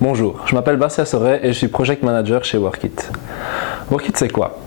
Bonjour, je m'appelle Bassia Soret et je suis Project Manager chez Workit. Workit, c'est quoi?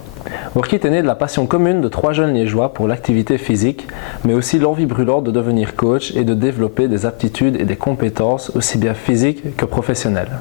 Workit est né de la passion commune de 3 jeunes liégeois pour l'activité physique, mais aussi l'envie brûlante de devenir coach et de développer des aptitudes et des compétences aussi bien physiques que professionnelles.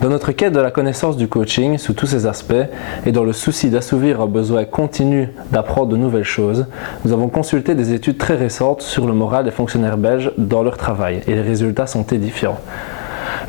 Dans notre quête de la connaissance du coaching sous tous ses aspects et dans le souci d'assouvir un besoin continu d'apprendre de nouvelles choses, nous avons consulté des études très récentes sur le moral des fonctionnaires belges dans leur travail et les résultats sont édifiants.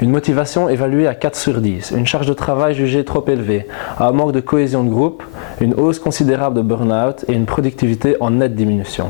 Une motivation évaluée à 4 sur 10, une charge de travail jugée trop élevée, un manque de cohésion de groupe, une hausse considérable de burn-out et une productivité en nette diminution.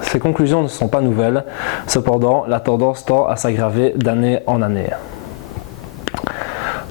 Ces conclusions ne sont pas nouvelles, cependant la tendance tend à s'aggraver d'année en année.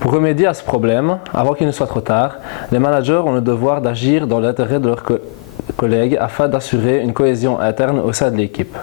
Pour remédier à ce problème, avant qu'il ne soit trop tard, les managers ont le devoir d'agir dans l'intérêt de leurs collègues afin d'assurer une cohésion interne au sein de l'équipe.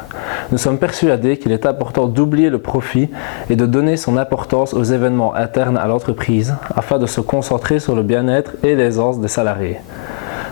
Nous sommes persuadés qu'il est important d'oublier le profit et de donner son importance aux événements internes à l'entreprise afin de se concentrer sur le bien-être et l'aisance des salariés.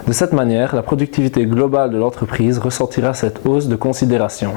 De cette manière, la productivité globale de l'entreprise ressentira cette hausse de considération.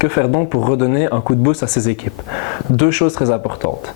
Que faire donc pour redonner un coup de boost à ces équipes? 2 choses très importantes.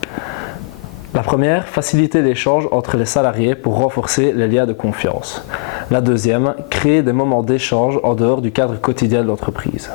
La première, faciliter l'échange entre les salariés pour renforcer les liens de confiance. La deuxième, créer des moments d'échange en dehors du cadre quotidien de l'entreprise.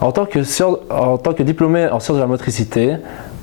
En tant que diplômé en sciences de la motricité,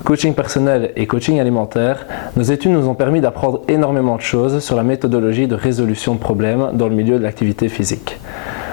coaching personnel et coaching alimentaire, nos études nous ont permis d'apprendre énormément de choses sur la méthodologie de résolution de problèmes dans le milieu de l'activité physique.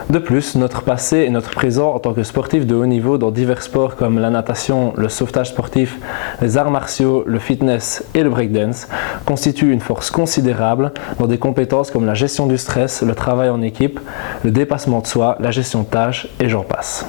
De plus, notre passé et notre présent en tant que sportif de haut niveau dans divers sports comme la natation, le sauvetage sportif, les arts martiaux, le fitness et le breakdance constituent une force considérable dans des compétences comme la gestion du stress, le travail en équipe, le dépassement de soi, la gestion de tâches et j'en passe.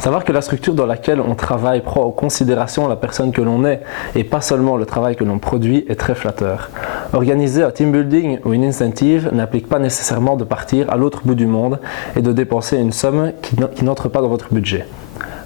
Savoir que la structure dans laquelle on travaille prend en considération la personne que l'on est et pas seulement le travail que l'on produit est très flatteur. Organiser un team building ou une incentive n'implique pas nécessairement de partir à l'autre bout du monde et de dépenser une somme qui n'entre pas dans votre budget.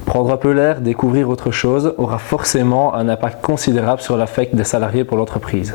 Prendre un peu l'air, découvrir autre chose aura forcément un impact considérable sur l'affect des salariés pour l'entreprise.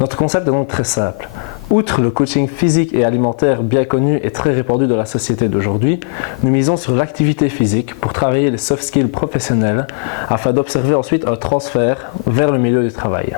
Notre concept est donc très simple. Outre le coaching physique et alimentaire bien connu et très répandu dans la société d'aujourd'hui, nous misons sur l'activité physique pour travailler les soft skills professionnels afin d'observer ensuite un transfert vers le milieu du travail.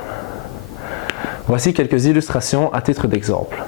Voici quelques illustrations à titre d'exemple.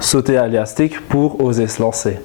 Sauter à l'élastique pour oser se lancer.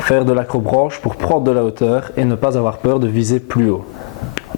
Faire de l'acrobranche pour prendre de la hauteur et ne pas avoir peur de viser plus haut.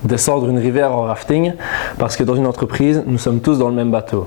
Descendre une rivière en rafting parce que dans une entreprise, nous sommes tous dans le même bateau.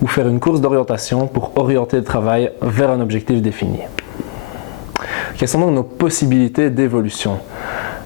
Ou faire une course d'orientation pour orienter le travail vers un objectif défini. Quelles sont donc nos possibilités d'évolution?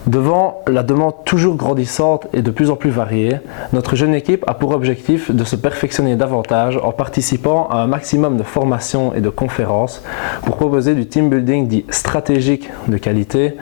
Devant la demande toujours grandissante et de plus en plus variée, notre jeune équipe a pour objectif de se perfectionner davantage en participant à un maximum de formations et de conférences pour proposer du team building dit stratégique de qualité,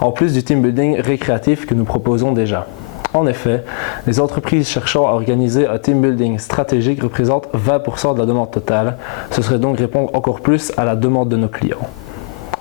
en plus du team building récréatif que nous proposons déjà. En effet, les entreprises cherchant à organiser un team building stratégique représentent 20% de la demande totale. Ce serait donc répondre encore plus à la demande de nos clients.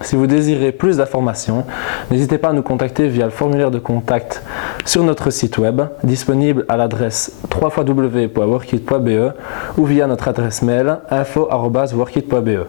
Si vous désirez plus d'informations, n'hésitez pas à nous contacter via le formulaire de contact sur notre site web, disponible à l'adresse www.workit.be ou via notre adresse mail info@workit.be.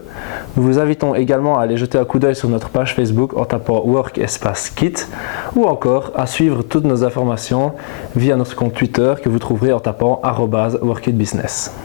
Nous vous invitons également à aller jeter un coup d'œil sur notre page Facebook en tapant Work_Kit ou encore à suivre toutes nos informations via notre compte Twitter que vous trouverez en tapant @workitbusiness.